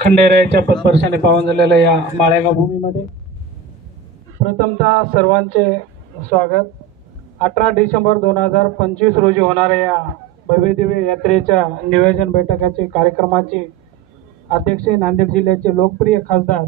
खंडेरायाच्या पदस्पर्शाने पावन झालेल्या या माळेगाव भूमीमध्ये प्रथमतः सर्वांचे स्वागत। 18 डिसेंबर 2025 रोजी होणाऱ्या या भव्यदिव्य यात्रेच्या नियोजन बैठकाचे कार्यक्रमाचे अध्यक्ष नांदेड जिल्ह्याचे लोकप्रिय खासदार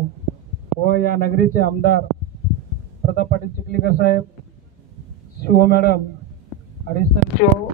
व या नगरीचे आमदार प्रताप पाटील चिखलीकर साहेब, शिव मॅडम, हरीश सचिव,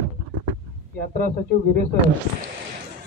यात्रा सचिव गिरीश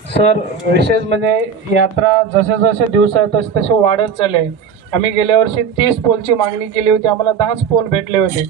सर। विशेष म्हणजे यात्रा जसे जसे दिवस आहेत तसे तसे वाढत चालले। आम्ही गेल्या वर्षी 30 पोलची मागणी केली होती, आम्हाला 10च पोल भेटले होते।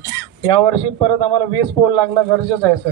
यावर्षी परत आम्हाला 20 पोल लागणं गरजेचं आहे सर,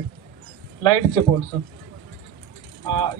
लाईटचे पोल सर।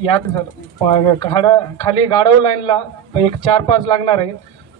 यात सर खाली गाढव लाईनला एक 4-5 लागणार आहे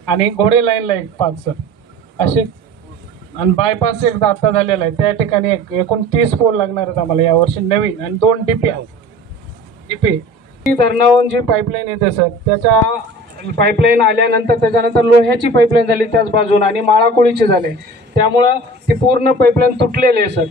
आणि घोडे लाईनला एक 5 सर असे, आणि बायपास एक आता झालेला आहे त्या ठिकाणी एकूण 30 पोल लागणार आहेत आम्हाला यावर्षी नवीन, आणि 2 डीपी धरणावरून जी पाईपलाईन येते सर, त्याच्या पाईपलाईन आल्यानंतर त्याच्यानंतर लोह्याची पाईपलाईन झाली त्याच बाजून आणि माळाकोळीची झाली, त्यामुळं ती पूर्ण पाईपलाईन तुटलेली आहे सर।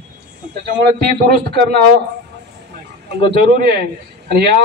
त्याच्यामुळे ती दुरुस्त करणं जरुरी आहे। आणि या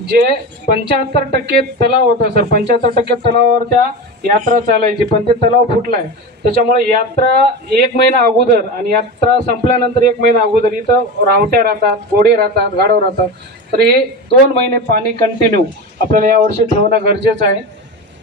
जे 75% तलाव होता सर, 75% तलावावर त्या यात्रा चालायची, पण ते तलाव फुटलाय। त्याच्यामुळे यात्रा 1 महिना अगोदर आणि यात्रा संपल्यानंतर 1 महिना अगोदर इथं रावट्या राहतात, घोडे राहतात, गाढव राहतात, तर हे 2 महिने पाणी कंटिन्यू आपल्याला यावर्षी ठेवणं गरजेचं आहे।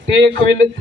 ते एक होईल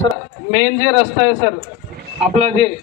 सर। मेन जे रस्ता आहे सर आपला, जे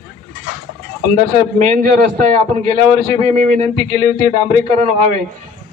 आमदार साहेब मेन जे रस्ता आहे, आपण गेल्या वर्षी बी मी विनंती केली होती डांबरीकरण व्हावे,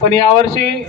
पण यावर्षी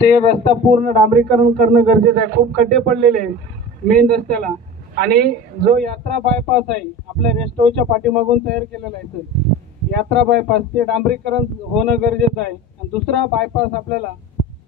ते रस्ता पूर्ण डांबरीकरण करणं गरजेचं आहे। खूप खड्डे पडलेले आहेत मेन रस्त्याला, आणि जो यात्रा बायपास आहे आपल्या रेस्ट हाऊसच्या पाठीमागून तयार केलेला आहे सर, यात्रा बायपास ते डांबरीकरण होणं गरजेचं आहे। आणि दुसरा बायपास आपल्याला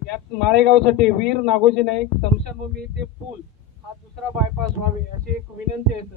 यात माळेगावसाठी वीर नागोजी नाईक स्मशानभूमी ते पूल हा दुसरा बायपास व्हावे अशी एक विनंती आहे सर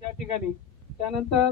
त्या ठिकाणी। त्यानंतर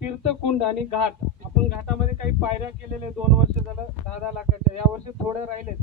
तीर्थकुंड आणि घाट, आपण घाटामध्ये काही पायऱ्या केलेल्या 2 वर्ष झालं 10-10 लाखाच्या, यावर्षी थोड्या राहिलेत।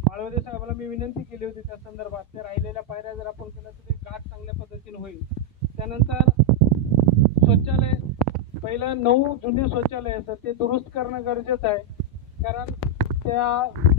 माळवदे साहेबांना मी विनंती केली होती त्या संदर्भात, त्या राहिलेल्या पायऱ्या जर आपण केल्या तर ते घाट चांगल्या पद्धतीने होईल। त्यानंतर शौचालय, पहिलं 9 जुने शौचालय आहे सर, ते दुरुस्त करणं गरजेचं आहे, कारण त्या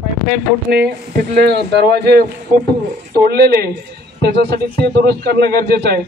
पाईपलाईन फुटणे, तिथले दरवाजे खूप तोडलेले, त्याच्यासाठी ते दुरुस्त करणं गरजेचं आहे।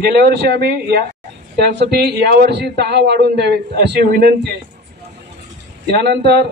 गेल्या वर्षी आम्ही त्यासाठी यावर्षी 10 वाढवून द्यावेत अशी विनंती आहे। यानंतर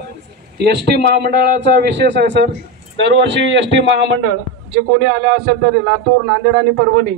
एसटी महामंडळाचा विशेष आहे सर, दरवर्षी एसटी महामंडळ जे कोणी आले असेल तर लातूर, नांदेड आणि परभणी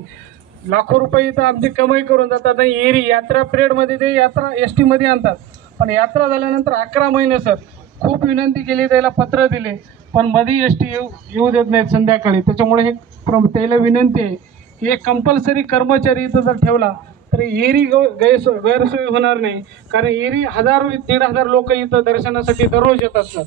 लाखो रुपये इथं आमची कमाई करून जातात। एरी यात्रा पिरियडमध्ये ते यात्रा एसटी मध्ये आणतात, पण यात्रा झाल्यानंतर 11 महिने सर खूप विनंती केली, त्याला पत्र दिले, पण मध्ये एसटी येऊ देत नाहीत संध्याकाळी। त्याच्यामुळे हे त्याला विनंती आहे की एक कंपल्सरी कर्मचारी इथं जर ठेवला तर एरी गैरसोय होणार नाही, कारण एरी 1000-1500 लोक इथं दर्शनासाठी दररोज येतात सर।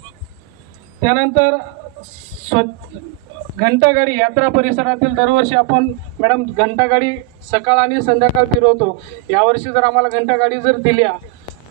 त्यानंतर घंटागाडी यात्रा परिसरातील दरवर्षी आपण मॅडम घंटागाडी सकाळ आणि संध्याकाळ फिरवतो, यावर्षी जर आम्हाला घंटागाडी जर दिल्या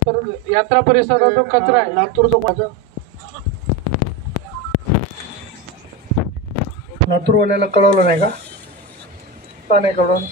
तर यात्रा परिसरात जो कचरा आहे लातूरवाल्याला कळवलं नाही का नाही कळवलं?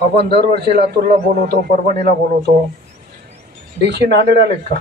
आपण दरवर्षी लातूरला बोलवतो, परभणीला बोलवतो, DC नांदेड आलेत का?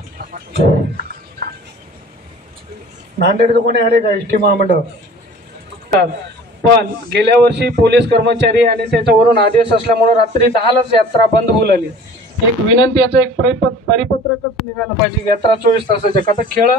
नांदेडचं कोणी आले का एसटी महामंडळ? पण गेल्या वर्षी पोलीस कर्मचारी आणि त्याच्यावरून आदेश असल्यामुळे रात्री 10लाच यात्रा बंद होऊ लागली। एक विनंती, याचं एक परिपत्रकच निघालं पाहिजे यात्रा 24 तासाच्या, का तर खेळ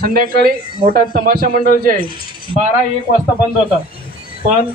संध्याकाळी मोठा तमाशा मंडळ जे आहे 12-1 वाजता बंद होतात, पण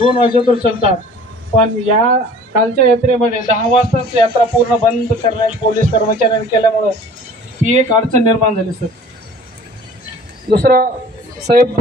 2 वाजेतून चालतात, पण या कालच्या यात्रेमध्ये 10 वाजताच यात्रा पूर्ण बंद करण्यात पोलीस कर्मचाऱ्यांनी केल्यामुळं ती एक अडचण निर्माण झाली सर। दुसरं साहेब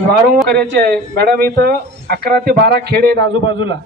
वारंवार करायचे आहे मॅडम, इथं 11 ते 12 खेडे आहेत आजूबाजूला,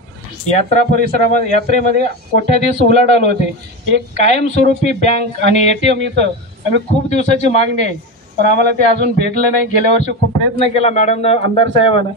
यात्रा परिसरामध्ये यात्रेमध्ये कोट्याधीश उलाढाल होते। एक कायमस्वरूपी बँक आणि ATM इथं आम्ही खूप दिवसाची मागणी आहे, पण आम्हाला ते अजून भेटलं नाही। गेल्या वर्षी खूप प्रयत्न केला मॅडमनं, आमदार साहेबांना,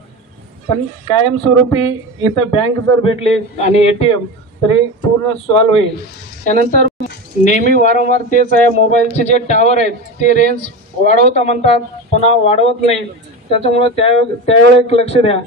पण कायमस्वरूपी इथं बँक जर भेटली आणि ATM तरी पूर्ण सॉल्व होईल। त्यानंतर नेहमी वारंवार तेच आहे, मोबाईलचे जे टावर आहेत ते रेंज वाढवता म्हणतात, पुन्हा वाढवत नाही, त्याच्यामुळे त्यावेळेस लक्ष द्या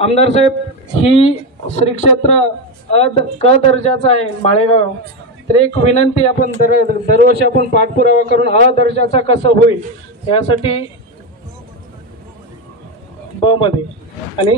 आमदार साहेब। ही श्री क्षेत्र क दर्जाचं आहे माळेगाव, तर एक विनंती आपण दरवर्षी आपण पाठपुरावा करून अ दर्जाचा कसं होईल यासाठी ब मध्ये आणि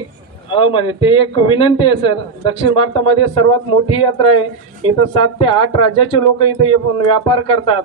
अ मध्ये ते एक विनंती आहे सर. दक्षिण भारतामध्ये सर्वात मोठी यात्रा आहे. इथं 7 ते 8 राज्याचे लोक इथं येऊन व्यापार करतात.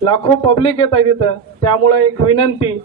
लाखो पब्लिक येत आहे तिथं. त्यामुळे एक विनंती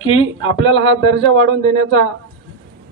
की आपल्याला हा दर्जा वाढवून देण्याचा,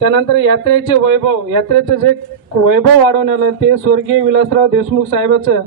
त्यानंतर यात्रेचे वैभव, यात्रेचं जे वैभव वाढवण्याला ते स्वर्गीय विलासराव देशमुख साहेबाचं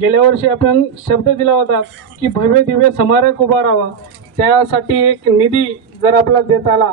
गेल्या वर्षी आपण शब्द दिला होता की भव्य दिव्य स्मारक उभारावा. त्यासाठी एक निधी जर आपला देत आला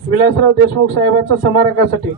विलासराव देशमुख साहेबाच्या स्मारकासाठी,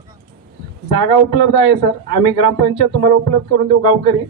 जागा उपलब्ध आहे सर. आम्ही ग्रामपंचायत तुम्हाला उपलब्ध करून देऊ गावकरी.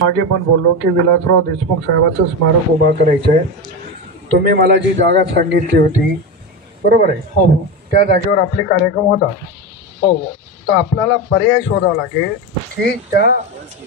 मागे पण बोललो की विलासराव देशमुख साहेबाचं स्मारक उभा करायचं आहे. तुम्ही मला जी जागा सांगितली होती बरोबर आहे, हो हो त्या जागेवर आपले कार्यक्रम होतात. हो हो तर आपल्याला पर्याय शोधावा लागेल की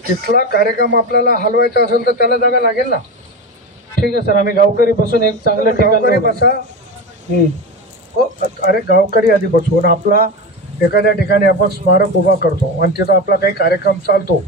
तिथला कार्यक्रम आपल्याला हलवायचा असेल तर त्याला जागा लागेल ना. ठीक आहे सर. आम्ही गावकरी बसून एक चांगलं गावकरी ठिकाण बसा. हो, अरे गावकरी आधी बसवून आपला एखाद्या ठिकाणी आपण स्मारक उभा करतो आणि तिथं आपला काही कार्यक्रम चालतो,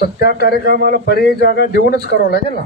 तर त्या कार्यक्रमाला पर्यायी जागा देऊनच करावं लागेल ना.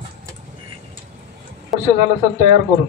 वर्ष झालं सर तयार करून.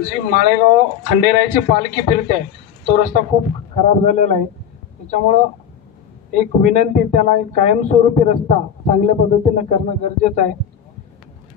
जी माळेगाव खंडेरायाची पालखी फिरते आहे तो रस्ता खूप खराब झालेला आहे. त्याच्यामुळं एक विनंती, त्याला एक कायमस्वरूपी रस्ता चांगल्या पद्धतीनं करणं गरजेचं आहे.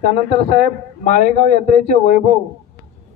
त्यानंतर साहेब, माळेगाव यात्रेचे वैभव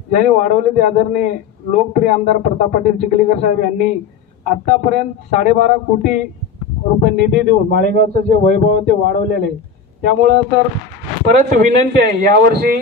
ज्यांनी वाढवले ते आदरणीय लोकप्रिय आमदार प्रताप पाटील चिखलीकर साहेब यांनी आत्तापर्यंत 12.5 कोटी रुपये निधी देऊन माळेगावचं जे वैभव ते वाढवलेलं आहे. त्यामुळं सर परत विनंती आहे, यावर्षी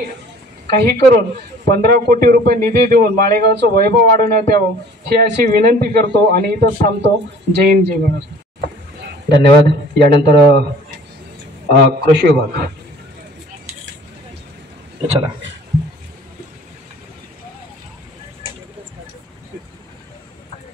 काही करून 15 कोटी रुपये निधी देऊन माळेगावचं वैभव वाढवण्यात यावं ही अशी विनंती करतो आणि इथंच थांबतो. जय हिंद, जय महाराष्ट्र. धन्यवाद. यानंतर कृषी विभाग. चला.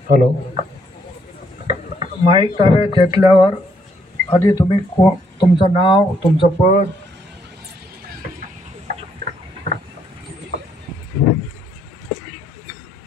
हॅलो. माईक ताब्यात घेतल्यावर आधी तुम्ही तुमचं नाव, तुमचं पद.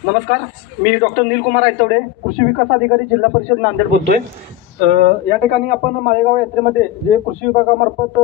नमस्कार, मी डॉक्टर नीलकुमार आयतवडे, कृषी विकास अधिकारी, जिल्हा परिषद नांदेड बोलतोय. या ठिकाणी आपण माळेगाव यात्रेमध्ये जे कृषी विभागामार्फत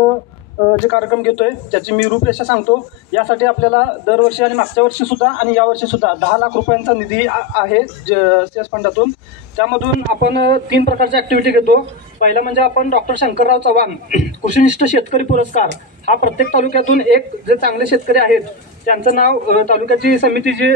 जे कार्यक्रम घेतोय त्याची मी रूपरेषा सांगतो. यासाठी आपल्याला दरवर्षी आणि मागच्या वर्षीसुद्धा आणि यावर्षीसुद्धा 10 लाख रुपयांचा निधी आहे सेस फंडातून. त्यामधून आपण 3 प्रकारच्या ॲक्टिव्हिटी घेतो. पहिला म्हणजे आपण डॉक्टर शंकरराव चव्हाण कृषीनिष्ठ शेतकरी पुरस्कार. हा प्रत्येक तालुक्यातून एक जे चांगले शेतकरी आहेत त्यांचं नाव तालुक्याची समिती जी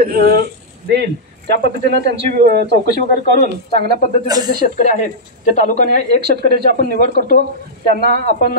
देईल त्या पद्धतीनं त्यांची चौकशी वगैरे करून चांगल्या पद्धतीचे जे शेतकरी आहेत ते तालुक्याने एक शेतकऱ्याची आपण निवड करतो. त्यांना आपण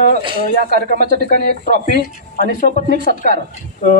या कार्यक्रमाच्या ठिकाणी एक ट्रॉफी आणि सपत्नीक सत्कार,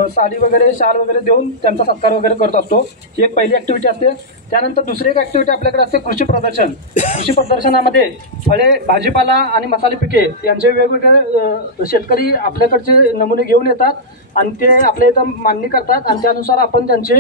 साडी वगैरे, शाल वगैरे देऊन त्यांचा सत्कार वगैरे करत असतो. ही एक पहिली ॲक्टिव्हिटी असते. त्यानंतर दुसरी एक ॲक्टिव्हिटी आपल्याकडे असते कृषी प्रदर्शन. कृषी प्रदर्शनामध्ये फळे, भाजीपाला आणि मसाले पिके यांचे वेगवेगळे शेतकरी आपल्याकडचे नमुने घेऊन येतात आणि ते आपल्या इथं मांडणी करतात आणि त्यानुसार आपण त्यांचे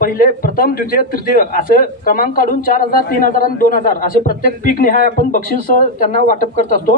पहिले, प्रथम, द्वितीय, तृतीय असं क्रमांक काढून 4,000, 3,000 आणि 2,000 असे प्रत्येक पीक निहाय आपण बक्षीस त्यांना वाटप करत असतो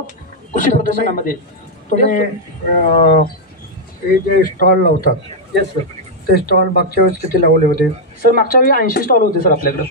कृषी प्रदर्शनामध्ये. तुम्ही हे जे स्टॉल लावतात, येस सर. ते स्टॉल मागच्या वेळेस किती लावले होते सर मागच्या वेळी 80 स्टॉल होते सर आपल्याकडं.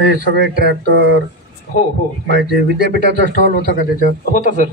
हे सगळे ट्रॅक्टर? हो हो. म्हणजे विद्यापीठाचा स्टॉल होता का त्याच्यात? होता सर.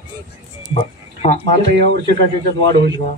हां. आता यावर्षी का त्याच्यात वाढ होईल का?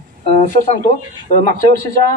सर सांगतो, मागच्या वर्षीच्या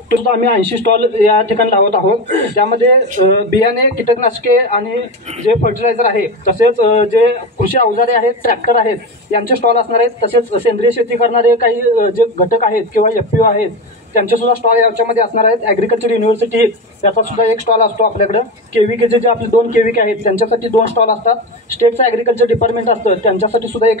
सुद्धा आम्ही 80 स्टॉल या ठिकाणी लावत आहोत. त्यामध्ये बियाणे, कीटकनाशके आणि जे फर्टिलायझर आहे, तसेच जे कृषी अवजारे आहेत, ट्रॅक्टर आहेत यांचे स्टॉल असणार आहेत. तसेच सेंद्रिय शेती करणारे काही जे घटक आहेत किंवा FPO आहेत त्यांचेसुद्धा स्टॉल याच्यामध्ये असणार आहेत. ॲग्रिकल्चर युनिव्हर्सिटी याचासुद्धा एक स्टॉल असतो आपल्याकडं. KVKचे जे आपले 2 KVK आहेत त्यांच्यासाठी 2 स्टॉल असतात. स्टेटचं ॲग्रिकल्चर डिपार्टमेंट असतं त्यांच्यासाठी सुद्धा एक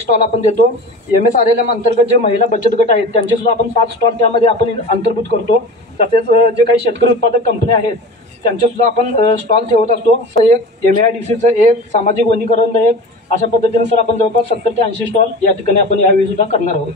स्टॉल आपण देतो. MSRLM अंतर्गत जे महिला बचत गट आहेत त्यांचेसुद्धा आपण 5 स्टॉल त्यामध्ये आपण अंतर्भूत करतो. तसेच जे काही शेतकरी उत्पादक कंपन्या आहेत त्यांचेसुद्धा आपण स्टॉल ठेवत असतो. एक MAIDCचं एक, सामाजिक वनीकरण एक, अशा पद्धतीने सर आपण जवळपास 70 ते 80 स्टॉल या ठिकाणी आपण यावेळी सुद्धा करणार आहोत.